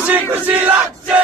খুশি খুশি লাগছে,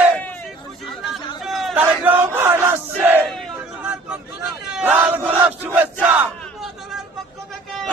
তারেক রহমান আসছে, লাল গোলাপ শুভেচ্ছা,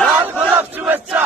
লাল গোলাপ শুভেচ্ছা,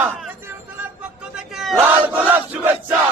লাল গোলাপ শুভেচ্ছা,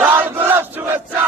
লাল গোলাপ শুভেচ্ছা,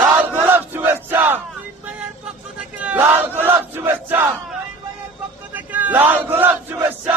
লাল গোলাপ শুভেচ্ছা, লাল গোলাপ শুভেচ্ছা, লাল গোলাপ শুভেচ্ছা,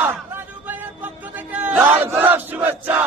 লাল গোলাপ শুভেচ্ছা,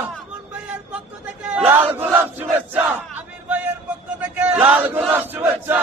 লাল গোলাপ শুভেচ্ছা, লাল গোলাপ শুভেচ্ছা,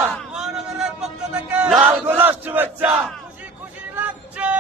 লাল গোলাপ শুভেচ্ছা,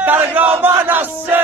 তারেক রহমান আসছে,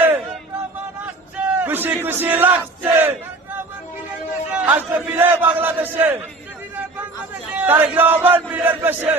খুশি খুশি লাগছে, আসবে ফিরে বাংলাদেশে, তারেক রহমান বীরের বেশে,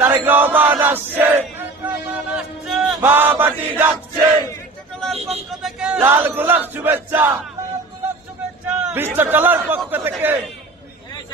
তারেক রহমান আসছে, মা মাটি ডাকছে, লাল গোলাপ শুভেচ্ছা, বিশ্বকলার পক্ষ থেকে